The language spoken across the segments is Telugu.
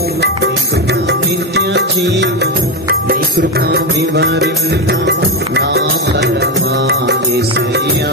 నీ కృపా నిత్య జీవము నీ కృపా వివరింప నా పరమా యేసయ్యా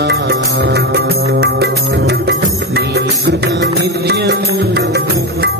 నీ కృపా నిత్యము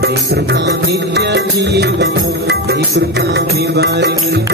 నీ కృపా నిత్య జీవము నీ కృపా వివరింప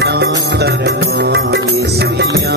నా పరమా యేసయ్యా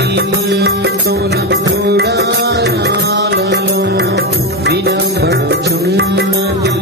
నీతిమంతుల గుడారాలలో వినబడుచున్నది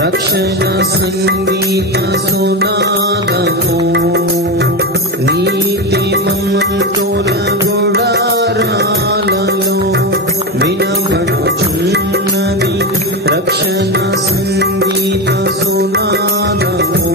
రక్షణ సంగీత సునాదము నీతిమంతుల గుడారాలలో వినబడుచున్నది రక్షణ సంగీత సునాదము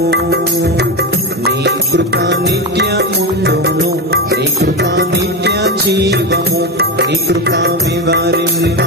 నీ కృపా నిత్యముండును నీ కృపా నిత్య జీవము నీ కృపా వివరింప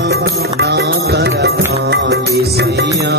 నా పరమా యేసయ్యా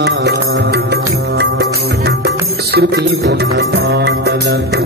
శృతి ఉన్న పాటలకు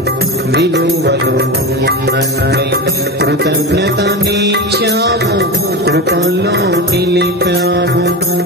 విలువలు ఉన్నట్లై కృతజ్ఞత నీచావు కృపలో నిలిపావు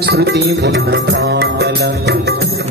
శృతి ఉన్న పాటలకు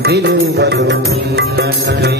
విలువలు ఉన్నట్లై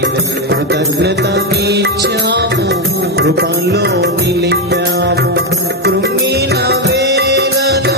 కృతజ్ఞత నీచావు కృపలో నిలిపావు కృంగిన వేళను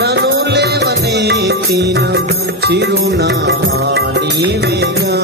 నన్ను లేవనెత్తిన చిరునామా నీవేగా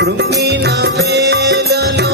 కృంగిన వేళను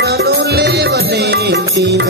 నన్ను లేవనెత్తిన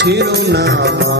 చిరునామా